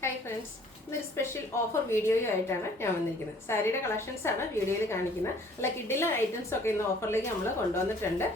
Hi friends, ഇന്നൊരു special offer വീഡിയോയുമായിട്ടാണ് ഞാൻ വന്നിരിക്കുന്നത്. സാരിയുടെ കളക്ഷൻസാണ് വീഡിയോയിൽ കാണിക്കുന്നത്. അല്ല കിഡിലെ ഐറ്റംസ് ഒക്കെ ഇന്ന് ഓഫറിലേക്ക് നമ്മൾ കൊണ്ടുവന്നിട്ടുണ്ട്.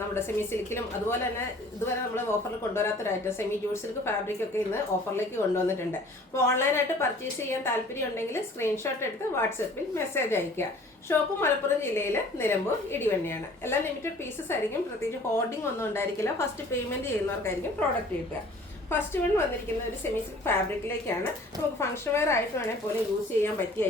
നമ്മുടെ സെമി സിൽക്കിലും അതുപോലെ തന്നെ ഇതുവരെ നമ്മൾ ഓഫറിൽ കൊണ്ടുവരാത്തൊരു item semi jute silk fabric ഒക്കെ ഇന്ന് ഓഫറിലേക്ക് കൊണ്ടുവന്നിട്ടുണ്ട്. അപ്പോൾ ഓൺലൈനായിട്ട് പർച്ചേസ് ചെയ്യാൻ താല്പര്യം ഉണ്ടെങ്കിൽ സ്ക്രീൻഷോട്ട് എടുത്ത് വാട്സപ്പിൽ മെസ്സേജ് അയയ്ക്കുക. ഷോപ്പ് മലപ്പുറം ജില്ലയിൽ നിലമ്പൂർ ഇടിവണ്ണയാണ്. എല്ലാം ലിമിറ്റഡ് പീസസ് ആയിരിക്കും. പ്രത്യേകിച്ച് ഹോർഡിംഗ് ഒന്നും ഉണ്ടായിരിക്കില്ല. ഫസ്റ്റ് പേയ്മെന്റ് ചെയ്യുന്നവർക്കായിരിക്കും പ്രോഡക്റ്റ് കിട്ടുക. ഫസ്റ്റ് വൺ വന്നിരിക്കുന്നത് ഒരു സെമി സിൽക്ക് ഫാബ്രിക്കിലേക്കാണ്. നമുക്ക് ഫംഗ്ഷൻ വെയർ ആയിട്ട് വേണമെങ്കിൽ പോലും യൂസ് ചെയ്യാൻ പറ്റിയ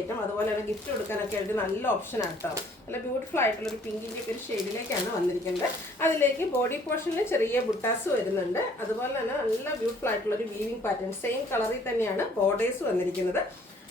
ഐറ്റം. അതുപോലെ തന്നെ ഗിഫ്റ്റ് കൊടുക്കാനൊക്കെ ഒരു നല്ല ഓപ്ഷൻ ആട്ടോ. നല്ല ബ്യൂട്ടിഫുൾ ആയിട്ടുള്ള ഒരു പിങ്കിൻ്റെ ഒക്കെ ഒരു ഷെയ്ഡിലേക്കാണ് വന്നിരിക്കുന്നത്. അതിലേക്ക് ബോഡി പോർഷനിൽ ചെറിയ ബുട്ടാസ് വരുന്നുണ്ട്. അതുപോലെ തന്നെ നല്ല ബ്യൂട്ടിഫുൾ ആയിട്ടുള്ള ഒരു വീവിംഗ് പാറ്റേൺ സെയിം കളറിൽ തന്നെയാണ് ബോർഡേഴ്സ് വന്നിരിക്കുന്നത്.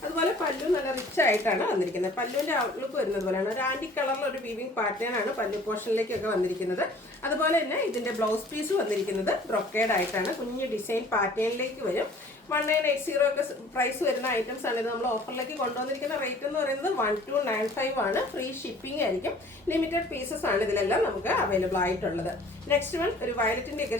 അതുപോലെ പല്ലു നല്ല റിച്ച് ആയിട്ടാണ് വന്നിരിക്കുന്നത്. പല്ലുവിൻ്റെ ഔട്ട്ലുക്ക് വരുന്നത് പോലെയാണ് ഒരു ആൻറ്റി കളറിൽ ഒരു വീവിംഗ് പാറ്റേൺ ആണ് പല്ലു പോർഷനിലേക്കൊക്കെ വന്നിരിക്കുന്നത്. അതുപോലെ തന്നെ ഇതിൻ്റെ ബ്ലൗസ് പീസ് വന്നിരിക്കുന്നത് ബ്രൊക്കേഡ് ആയിട്ടാണ്. കുഞ്ഞു ഡിസൈൻ പാറ്റേണിലേക്ക് വരും. 1980 ഒക്കെ പ്രൈസ് വരുന്ന ഐറ്റംസ് ആണ് ഇത്. നമ്മൾ ഓഫറിലേക്ക് കൊണ്ടുവന്നിരിക്കുന്ന റേറ്റ് എന്ന് പറയുന്നത് 1295 ആണ്. ഫ്രീ ഷിപ്പിംഗ് ആയിരിക്കും. ലിമിറ്റഡ് പീസസ് ആണ് ഇതിലെല്ലാം നമുക്ക് അവൈലബിൾ ആയിട്ടുള്ളത്. നെക്സ്റ്റ് വൺ ഒരു വയലറ്റിൻ്റെ ഒക്കെ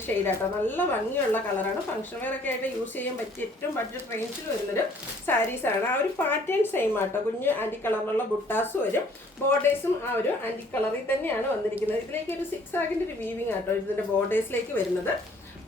ഷെയ്ഡ് ആട്ടോ. നല്ല ഭംഗിയുള്ള കളറാണ്. ഫംഗ്ഷൻ വെയർ ഒക്കെ ആയിട്ട് യൂസ് ചെയ്യാൻ പറ്റിയ ഏറ്റവും ബഡ്ജറ്റ് റേഞ്ചിൽ വരുന്നൊരു സാരീസാണ്. ആ ഒരു പാറ്റേൺ സെയിം ആട്ടോ. കുഞ്ഞ് ആൻറ്റി കളറിലുള്ള ബുട്ടാസ് വരും. ബോർഡേഴ്സും ആ ഒരു ആൻറ്റി കളറിൽ തന്നെയാണ് വന്നിരിക്കുന്നത്. ഇതിലേക്ക് ഒരു 6 ആഗിൻ്റെ ഒരു വീവിംഗ് ആട്ടോ ഇതിൻ്റെ ബോർഡേഴ്സിലേക്ക് വരുന്നത്.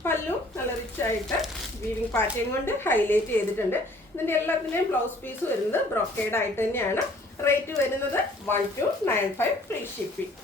പല്ലു നല്ല റിച്ച് ആയിട്ട് വീവിംഗ് പാറ്റേൺ കൊണ്ട് ഹൈലൈറ്റ് ചെയ്തിട്ടുണ്ട്. ഇതിൻ്റെ എല്ലാത്തിൻ്റെയും ബ്ലൗസ് പീസ് വരുന്നത് ബ്രൊക്കേഡ് ആയിട്ട് തന്നെയാണ്. റേറ്റ് വരുന്നത് 1295 ഫ്രീ ഷിപ്പിംഗ്.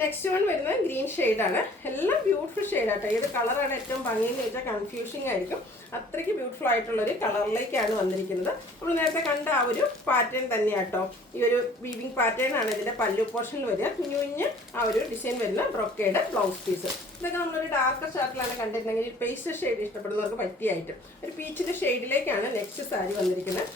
നെക്സ്റ്റ് വൺ വരുന്നത് ഗ്രീൻ ഷെയ്ഡാണ്. എല്ലാം ബ്യൂട്ടിഫുൾ ഷെയ്ഡാട്ടോ. ഏത് കളറാണ് ഏറ്റവും ഭംഗിയെന്ന് ചോദിച്ചാൽ കൺഫ്യൂഷിംഗ് ആയിരിക്കും. അത്രയ്ക്ക് ബ്യൂട്ടിഫുൾ ആയിട്ടുള്ളൊരു കളറിലേക്കാണ് വന്നിരിക്കുന്നത്. നമ്മൾ നേരത്തെ കണ്ട ആ ഒരു പാറ്റേൺ തന്നെയാട്ടോ. ഈ ഒരു വീവിംഗ് പാറ്റേൺ ആണ് ഇതിൻ്റെ പല്ലു പോർഷനിൽ വരിക. കുഞ്ഞു കുഞ്ഞ് ആ ഒരു ഡിസൈൻ വരുന്ന ബ്രൊക്കേഡ് ബ്ലൗസ് പീസ്. ഇതൊക്കെ നമ്മളൊരു ഡാർക്ക് ഷാർട്ടിലാണ് കണ്ടിട്ടുണ്ടെങ്കിൽ പേസ്റ്റൽ ഷെയ്ഡ് ഇഷ്ടപ്പെടുന്നവർക്ക് പറ്റിയായിട്ട് ഒരു പീച്ചിൻ്റെ ഷെയ്ഡിലേക്കാണ് നെക്സ്റ്റ് സാരി വന്നിരിക്കുന്നത്.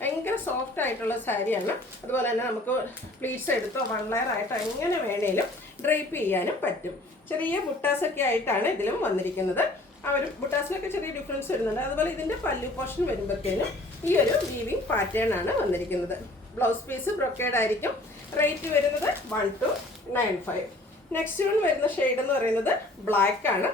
ഭയങ്കര സോഫ്റ്റ് ആയിട്ടുള്ള സാരിയാണ്. അതുപോലെ തന്നെ നമുക്ക് പ്ലീറ്റ്സ് എടുത്തോ 1 ലെയർ ആയിട്ടോ എങ്ങനെ വേണേലും ഡ്രൈപ്പ് ചെയ്യാനും പറ്റും. ചെറിയ ബുട്ടാസൊക്കെ ആയിട്ടാണ് ഇതിലും വന്നിരിക്കുന്നത്. ആ ഒരു ബുട്ടാസിനൊക്കെ ചെറിയ ഡിഫറൻസ് വരുന്നുണ്ട്. അതുപോലെ ഇതിൻ്റെ പല്ലു പോർഷൻ വരുമ്പോഴത്തേനും ഈ ഒരു വീവിംഗ് പാറ്റേൺ ആണ് വന്നിരിക്കുന്നത്. ബ്ലൗസ് പീസ് ബ്രൊക്കേഡ് ആയിരിക്കും. റേറ്റ് വരുന്നത് 1295. നെക്സ്റ്റ് വൺ വരുന്ന ഷെയ്ഡ് എന്ന് പറയുന്നത് ബ്ലാക്ക് ആണ്.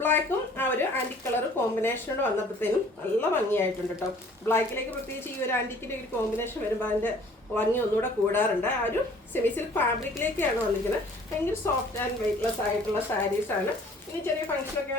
ബ്ലാക്കും ആ ഒരു ആൻറ്റി കളർ കോമ്പിനേഷനോട് വന്നപ്പോഴത്തേനും നല്ല ഭംഗിയായിട്ടുണ്ട് കേട്ടോ. ബ്ലാക്കിലേക്ക് പ്രത്യേകിച്ച് ഈ ഒരു ആൻറ്റിക്കിൻ്റെ ഒരു കോമ്പിനേഷൻ വരുമ്പോൾ അതിൻ്റെ ഭംഗി ഒന്നുകൂടെ കൂടാറുണ്ട്. ആ ഒരു സെമി സിൽക്ക് ഫാബ്രിക്കിലേക്കാണ് വന്നിരിക്കുന്നത്. ഭയങ്കര സോഫ്റ്റ് ആൻഡ് വെയ്റ്റ്ലെസ് ആയിട്ടുള്ള സാരീസാണ്. ഇനി ചെറിയ ഫംഗ്ഷനൊക്കെ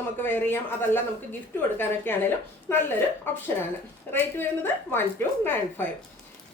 നമുക്ക് വെയർ ചെയ്യാം. അതല്ല നമുക്ക് ഗിഫ്റ്റ് കൊടുക്കാനൊക്കെ ആണെങ്കിലും നല്ലൊരു ഓപ്ഷനാണ്. റേറ്റ് വരുന്നത് 1295.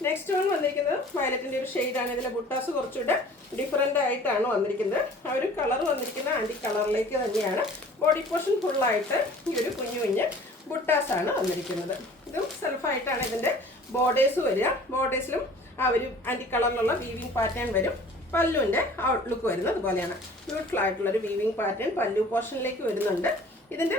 നെക്സ്റ്റ് വൺ വന്നിരിക്കുന്നത് വയലറ്റിൻ്റെ ഒരു ഷെയ്ഡാണ്. ഇതിലെ ബുട്ടാസ് കുറച്ചുകൂടെ ഡിഫറെൻ്റ് ആയിട്ടാണ് വന്നിരിക്കുന്നത്. ആ ഒരു കളർ വന്നിരിക്കുന്ന ആൻറ്റി കളറിലേക്ക് തന്നെയാണ്. ബോഡി പോർഷൻ ഫുള്ളായിട്ട് ഈ ഒരു കുഞ്ഞു കുഞ്ഞ് ബുട്ടാസാണ് വന്നിരിക്കുന്നത്. ഇതും സെൽഫായിട്ടാണ് ഇതിൻ്റെ ബോർഡേഴ്സ് വരിക. ബോർഡേഴ്സിലും ആ ഒരു ആൻറ്റി കളറിലുള്ള വീവിംഗ് പാറ്റേൺ വരും. പല്ലുവിൻ്റെ ഔട്ട്ലുക്ക് വരുന്നത് അതുപോലെയാണ്. ബ്യൂട്ടിഫുൾ ആയിട്ടുള്ളൊരു വീവിംഗ് പാറ്റേൺ പല്ലു പോർഷനിലേക്ക് വരുന്നുണ്ട്. ഇതിൻ്റെ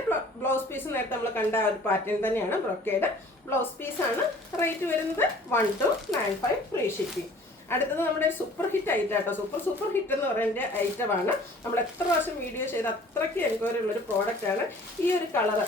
ബ്ലൗസ് പീസ് നേരത്തെ നമ്മൾ കണ്ട ആ ഒരു പാറ്റേൺ തന്നെയാണ് ബ്രൊക്കേഡ് ബ്ലൗസ് പീസാണ്. റേറ്റ് വരുന്നത് 1295 ഫ്രീ ഷിപ്പിംഗ്. അടുത്തത് നമ്മുടെ സൂപ്പർ ഹിറ്റ് ഐറ്റം ആട്ടോ. സൂപ്പർ ഹിറ്റ് എന്ന് പറയുന്ന ഐറ്റമാണ്. നമ്മൾ എത്ര പ്രാവശ്യം വീഡിയോ ചെയ്ത് അത്രയ്ക്ക് എൻക്വയറി ഉള്ളൊരു പ്രോഡക്റ്റാണ്. ഈ ഒരു കളറ്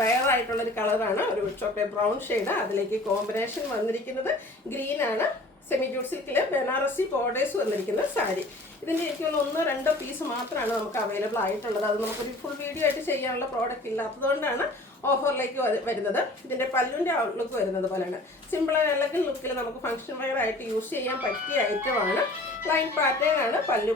റയർ ആയിട്ടുള്ളൊരു കളറാണ്. ഒരു ചോക്ലേറ്റ് ബ്രൗൺ ഷെയ്ഡ്. അതിലേക്ക് കോമ്പിനേഷൻ വന്നിരിക്കുന്നത് ഗ്രീനാണ്. സെമി ജൂട്ട് സിൽക്കിൽ ബനാറസി ബോർഡേഴ്സ് വന്നിരിക്കുന്ന സാരി. ഇതിൻ്റെ എനിക്ക് 1-2 പീസ് മാത്രമാണ് നമുക്ക് അവൈലബിൾ ആയിട്ടുള്ളത്. അത് നമുക്കൊരു ഫുൾ വീഡിയോ ആയിട്ട് ചെയ്യാനുള്ള പ്രോഡക്റ്റ് ഇല്ലാത്തതുകൊണ്ടാണ് ഓഫറിലേക്ക് വരുന്നത്. ഇതിൻ്റെ പല്ലുവിൻ്റെ ഔട്ട്ലുക്ക് വരുന്നത് പോലെയാണ്. സിമ്പിൾ ആൻഡ് എലഗന്റ് ലുക്കിൽ നമുക്ക് ഫംഗ്ഷൻ വെയർ ആയിട്ട് യൂസ് ചെയ്യാൻ പറ്റിയ ഐറ്റമാണ്. ലൈൻ പാറ്റേൺ ആണ് പല്ലു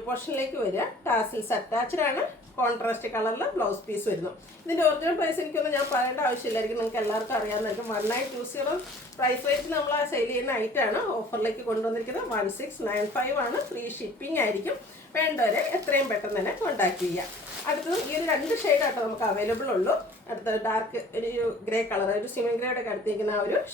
പോർഷനിലേക്ക് വരിക. ടാസിൽസ് അറ്റാച്ച്ഡ് ആണ്. കോൺട്രാസ്റ്റ് കളറിൽ ബ്ലൗസ് പീസ് വരുന്നു. ഇതിൻ്റെ ഒറിജിനൽ പ്രൈസ് എനിക്കൊന്നും ഞാൻ പറയേണ്ട ആവശ്യമില്ലായിരിക്കും. നിങ്ങൾക്ക് എല്ലാവർക്കും അറിയാവുന്നതായിരിക്കും. 1920 പ്രൈസ് റേറ്റ് നമ്മൾ സെയിൽ ചെയ്യുന്ന ഐറ്റമാണ്. ഓഫറിലേക്ക് കൊണ്ടുവന്നിരിക്കുന്നത് 1695 ആണ്. ഫ്രീ ഷിപ്പിംഗ് ആയിരിക്കും. വേണ്ടവരെ എത്രയും പെട്ടെന്ന് തന്നെ കോൺടാക്ട് ചെയ്യുക. അടുത്തത് ഈ ഒരു 2 ഷെയ്ഡാട്ടോ നമുക്ക് അവൈലബിൾ ഉള്ളൂ. അടുത്തത് ഡാർക്ക് ഒരു ഗ്രേ കളർ, ഒരു സിമൻ ഗ്രേയുടെ ഒക്കെ അടുത്തിരിക്കുന്ന ആ ഒരു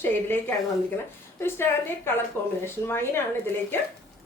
ഷെയ്ഡിലേക്കാണ് വന്നിരിക്കുന്നത്. ഒരു സ്റ്റാൻഡേർഡ് കളർ കോമ്പിനേഷൻ വൈനാണ് ഇതിലേക്ക്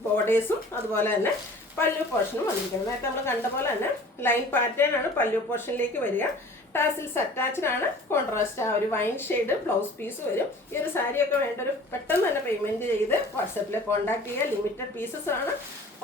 ബോർഡേഴ്സും അതുപോലെ തന്നെ പല്ലു പോർഷനും വന്നിരിക്കുന്നത്. നേരത്തെ നമ്മൾ കണ്ട പോലെ തന്നെ ലൈൻ പാറ്റേൺ ആണ് പല്ലു പോർഷനിലേക്ക് വരിക. ടാസിൽസ് അറ്റാച്ച്ഡ് ആണ്. കോൺട്രാസ്റ്റ് ആ ഒരു വൈൻ ഷെയ്ഡ് ബ്ലൗസ് പീസ് വരും. ഈ ഒരു സാരിയൊക്കെ വേണ്ടൊരു പെട്ടെന്ന് തന്നെ പേയ്മെൻറ്റ് ചെയ്ത് വാട്സപ്പിൽ കോൺടാക്ട് ചെയ്യുക. ലിമിറ്റഡ് പീസസ് ആണ്.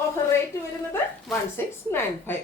ഓഫർ റേറ്റ് വരുന്നത് 1695.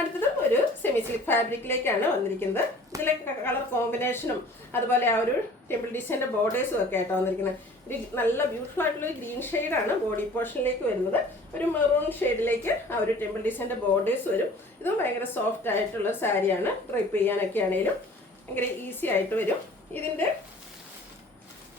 അടുത്തത് ഒരു സെമി സിൽക്ക് ഫാബ്രിക്കിലേക്കാണ് വന്നിരിക്കുന്നത്. ഇതിലെ കളർ കോമ്പിനേഷനും അതുപോലെ ആ ഒരു ടെമ്പിൾ ഡിസൈൻ്റെ ബോർഡേഴ്സും ഒക്കെ ആയിട്ടാണ് വന്നിരിക്കുന്നത്. ഒരു നല്ല ബ്യൂട്ടിഫുൾ ആയിട്ടുള്ള ഗ്രീൻ ഷെയ്ഡാണ് ബോഡി പോർഷനിലേക്ക് വരുന്നത്. ഒരു മെറൂൺ ഷെയ്ഡിലേക്ക് ആ ഒരു ടെമ്പിൾ ഡിസൈൻ്റെ ബോർഡേഴ്സ് വരും. ഇതും ഭയങ്കര സോഫ്റ്റ് ആയിട്ടുള്ള സാരിയാണ്. ഡ്രൈപ്പ് ചെയ്യാനൊക്കെ ആണെങ്കിലും ഭയങ്കര ഈസി ആയിട്ട് വരും. ഇതിൻ്റെ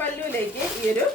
പല്ലുവിലേക്ക് ഈ ഒരു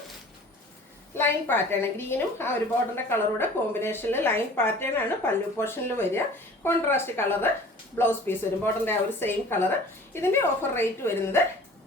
ലൈൻ പാറ്റേൺ, ഗ്രീനും ആ ഒരു ബോർഡറിന്റെ കളറൂടെ കോമ്പിനേഷനിൽ ലൈൻ പാറ്റേൺ ആണ് പല്ലു പോർഷനിൽ വരിക. കോൺട്രാസ്റ്റ് കളറ് ബ്ലൗസ് പീസ് വരും, ബോർഡറിന്റെ ആ ഒരു സെയിം കളറ്. ഇതിന്റെ ഓഫർ റേറ്റ് വരുന്നത്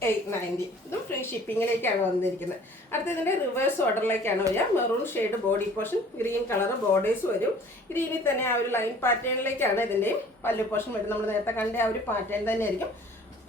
890. ഇതും ഫ്രീ ഷിപ്പിങ്ങിലേക്കാണ് വന്നിരിക്കുന്നത്. അടുത്ത ഇതിന്റെ റിവേഴ്സ് ഓർഡറിലേക്കാണ് വരിക. Maroon shade body portion, green colour borders വരും. ഗ്രീനിൽ തന്നെ ആ ഒരു ലൈൻ പാറ്റേണിലേക്കാണ് ഇതിന്റെയും പല്ലു പോർഷൻ വരും. നമ്മൾ നേരത്തെ കണ്ട ആ ഒരു പാറ്റേൺ തന്നെ ആയിരിക്കും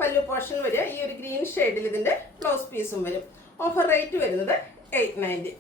പല്ലു പോർഷൻ വരിക. ഈ ഒരു ഗ്രീൻ ഷെയ്ഡിൽ ഇതിന്റെ ബ്ലൗസ് പീസും വരും. ഓഫർ റേറ്റ് വരുന്നത് 890.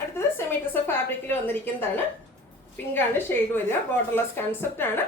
അടുത്തത് സെമി ഡ്രസ്സർ ഫാബ്രിക്കിൽ വന്നിരിക്കുന്നതാണ്. പിങ്ക് ആണ് ഷെയ്ഡ് വരിക. ബോർഡർലെസ് കൺസെപ്റ്റ് ആണ്.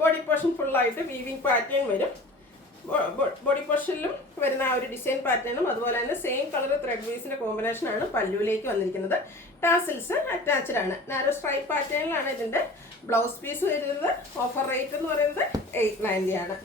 ബോഡി പോർഷൻ ഫുള്ളായിട്ട് വീവിംഗ് പാറ്റേൺ വരും. ബോഡി പോർഷനിലും വരുന്ന ആ ഒരു ഡിസൈൻ പാറ്റേണും അതുപോലെ തന്നെ സെയിം കളർ ത്രെഡ് വീസിന്റെ കോമ്പിനേഷൻ ആണ് പല്ലുവിലേക്ക് വന്നിരിക്കുന്നത്. ടാസിൽസ് അറ്റാച്ച്ഡ് ആണ്. നാരോ സ്ട്രൈപ്പ് പാറ്റേണിലാണ് ഇതിന്റെ ബ്ലൗസ് പീസ് വരുന്നത്. ഓഫർ റേറ്റ് എന്ന് പറയുന്നത് 890 ആണ്.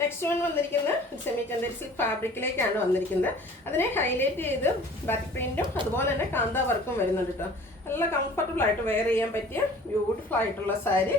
നെക്സ്റ്റ് വൺ വന്നിരിക്കുന്നത് സെമി ടെൻഡർ സിൽക്ക് ഫാബ്രിക്കിലേക്കാണ് വന്നിരിക്കുന്നത്. അതിനെ ഹൈലൈറ്റ് ചെയ്ത് ബാറ്റിക് പ്രിന്റും അതുപോലെ തന്നെ കാന്ത വർക്കും വരുന്നുണ്ട് കേട്ടോ. നല്ല കംഫർട്ടബിൾ ആയിട്ട് വെയർ ചെയ്യാൻ പറ്റിയ ബ്യൂട്ടിഫുൾ ആയിട്ടുള്ള സാരി.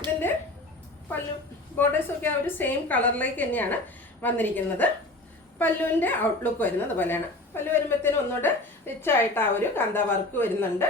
ഇതിന്റെ പല്ലു ബോർഡേഴ്സ് ഒക്കെ ആ ഒരു സെയിം കളറിലേക്ക് തന്നെയാണ് വന്നിരിക്കുന്നത്. പല്ലുവിന്റെ ഔട്ട്ലുക്ക് വരുന്നത് പോലെയാണ്. പല്ലു വരുമ്പോഴത്തേനും ഒന്നുകൂടെ റിച്ച് ആയിട്ട് ആ ഒരു കാന്ത വർക്ക് വരുന്നുണ്ട്.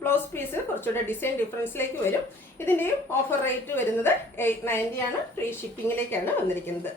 ബ്ലൗസ് പീസ് കുറച്ചുകൂടെ ഡിസൈൻ ഡിഫറൻസിലേക്ക് വരും. ഇതിന്റെയും ഓഫർ റേറ്റ് വരുന്നത് 890 ആണ്. ഫ്രീ ഷിപ്പിങ്ങിലേക്കാണ് വന്നിരിക്കുന്നത്.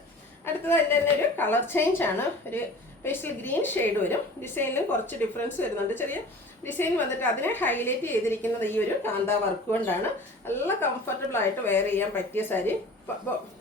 അടുത്തത് അതിൻ്റെ തന്നെ ഒരു കളർ ചേഞ്ച് ആണ്. ഒരു പേസ്റ്റൽ ഗ്രീൻ ഷെയ്ഡ് വരും. ഡിസൈനിലും കുറച്ച് ഡിഫറൻസ് വരുന്നുണ്ട്. ചെറിയ ഡിസൈൻ വന്നിട്ട് അതിനെ ഹൈലൈറ്റ് ചെയ്തിരിക്കുന്നത് ഈ ഒരു കാന്ത വർക്ക് കൊണ്ടാണ്. നല്ല കംഫർട്ടബിൾ ആയിട്ട് വെയർ ചെയ്യാൻ പറ്റിയ സാരി.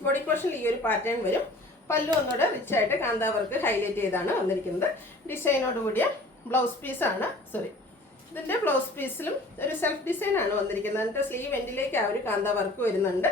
ബോഡി പോർഷനിൽ ഈ ഒരു പാറ്റേൺ വരും. പല്ലു ഒന്നുകൂടെ റിച്ച് ആയിട്ട് കാന്ത വർക്ക് ഹൈലൈറ്റ് ചെയ്താണ് വന്നിരിക്കുന്നത്. ഡിസൈനോട് കൂടിയ ബ്ലൗസ് പീസാണ്. ഇതിന്റെ ബ്ലൗസ് പീസിലും ഒരു സെൽഫ് ഡിസൈൻ ആണ് വന്നിരിക്കുന്നത്. എന്നിട്ട് സ്ലീവ് എൻഡിലേക്ക് ആ ഒരു കാന്ത വർക്ക് വരുന്നുണ്ട്.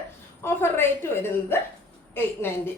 ഓഫർ റേറ്റ് വരുന്നത് 890.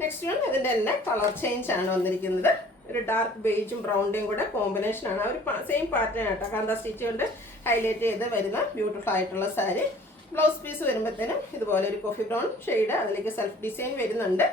നെക്സ്റ്റ് വൺ ഇതിന്റെ തന്നെ കളർ ചേഞ്ച് ആണ് വന്നിരിക്കുന്നത്. ഒരു ഡാർക്ക് ബേജും ബ്രൗണിന്റെയും കൂടെ കോമ്പിനേഷൻ ആണ്. ആ ഒരു സെയിം പാറ്റേൺ ആട്ടോ കാന്ത സ്റ്റിച്ച് കൊണ്ട് ഹൈലൈറ്റ് ചെയ്ത് വരുന്ന ബ്യൂട്ടിഫുൾ ആയിട്ടുള്ള സാരി. ബ്ലൗസ് പീസ് വരുമ്പോഴത്തേനും ഇതുപോലെ ഒരു കോഫി ബ്രൗൺ ഷെയ്ഡ്, അതിലേക്ക് സെൽഫ് ഡിസൈൻ വരുന്നുണ്ട്.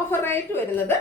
ഓഫർ റേറ്റ് വരുന്നത്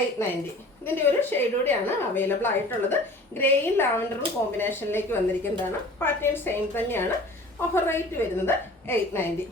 890. ഇതിന്റെ ഒരു ഷെയ്ഡ് കൂടിയാണ് അവൈലബിൾ ആയിട്ടുള്ളത്. ഗ്രേയും ലാവൻഡറും കോമ്പിനേഷനിലേക്ക് വന്നിരിക്കുന്നതാണ്. പാറ്റേൺ സെയിം തന്നെയാണ്. ഓഫർ റേറ്റ് വരുന്നത് 890.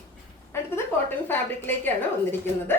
അടുത്തത് കോട്ടൺ ഫാബ്രിക്കിലേക്കാണ് വന്നിരിക്കുന്നത്.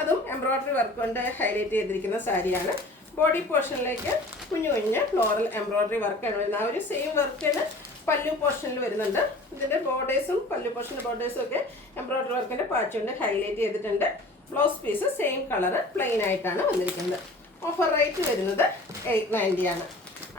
അതും എംബ്രോയിഡറി വർക്ക് കൊണ്ട് ഹൈലൈറ്റ് ചെയ്തിരിക്കുന്ന സാരിയാണ്. ബോഡി പോർഷനിലേക്ക് കുഞ്ഞു കുഞ്ഞ് ഫ്ലോറൽ എംബ്രോയിഡറി വർക്കാണ് വരുന്നത്. ആ ഒരു സെയിം വർക്കിന് പല്ലു പോർഷനിൽ വരുന്നുണ്ട്. ഇതിന്റെ ബോർഡേഴ്സും പല്ലു പോർഷന്റെ ബോർഡേഴ്സും ഒക്കെ എംബ്രോയിഡറി വർക്കിന്റെ പാച്ച് കൊണ്ട് ഹൈലൈറ്റ് ചെയ്തിട്ടുണ്ട്. Blouse piece same colour plain ആയിട്ടാണ് വന്നിരിക്കുന്നത്. ഓഫർ റേറ്റ് വരുന്നത് 890 ആണ്.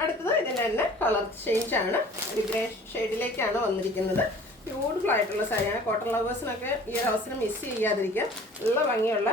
അടുത്തത് ഇതിൻ്റെ തന്നെ കളർ ചേഞ്ച് ആണ്. ഒരു ഗ്രേ ഷെയ്ഡിലേക്കാണ് വന്നിരിക്കുന്നത്. ബ്യൂട്ടിഫുൾ ആയിട്ടുള്ള സാരിയാണ്. കോട്ടൺ ലവേഴ്സിനൊക്കെ ഈ ഒരു അവസരം മിസ് ചെയ്യാതിരിക്കുക. നല്ല ഭംഗിയുള്ള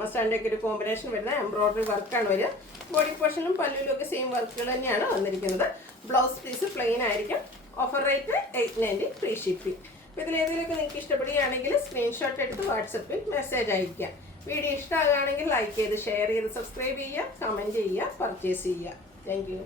മസ്റ്റാൻഡിൻ്റെ ഒക്കെ ഒരു കോമ്പിനേഷൻ വരുന്ന എംബ്രോയിഡറി വർക്കാണ് വരിക. ബോഡി പോർഷനിലും പല്ലുവിലും ഒക്കെ സെയിം വർക്കുകൾ തന്നെയാണ് വന്നിരിക്കുന്നത്. ബ്ലൗസ് പീസ് പ്ലെയിൻ ആയിരിക്കും. Offer rate 890, free shipping. അപ്പോൾ ഇതിലേതിലൊക്കെ നിങ്ങൾക്ക് ഇഷ്ടപ്പെടുകയാണെങ്കിൽ സ്ക്രീൻഷോട്ട് എടുത്ത് വാട്സപ്പിൽ മെസ്സേജ് അയയ്ക്കുക. വീഡിയോ ഇഷ്ടമാകുകയാണെങ്കിൽ ലൈക്ക് ചെയ്ത് ഷെയർ ചെയ്ത് സബ്സ്ക്രൈബ് ചെയ്യുക, കമൻറ്റ് ചെയ്യുക, പർച്ചേസ് ചെയ്യുക. Thank you.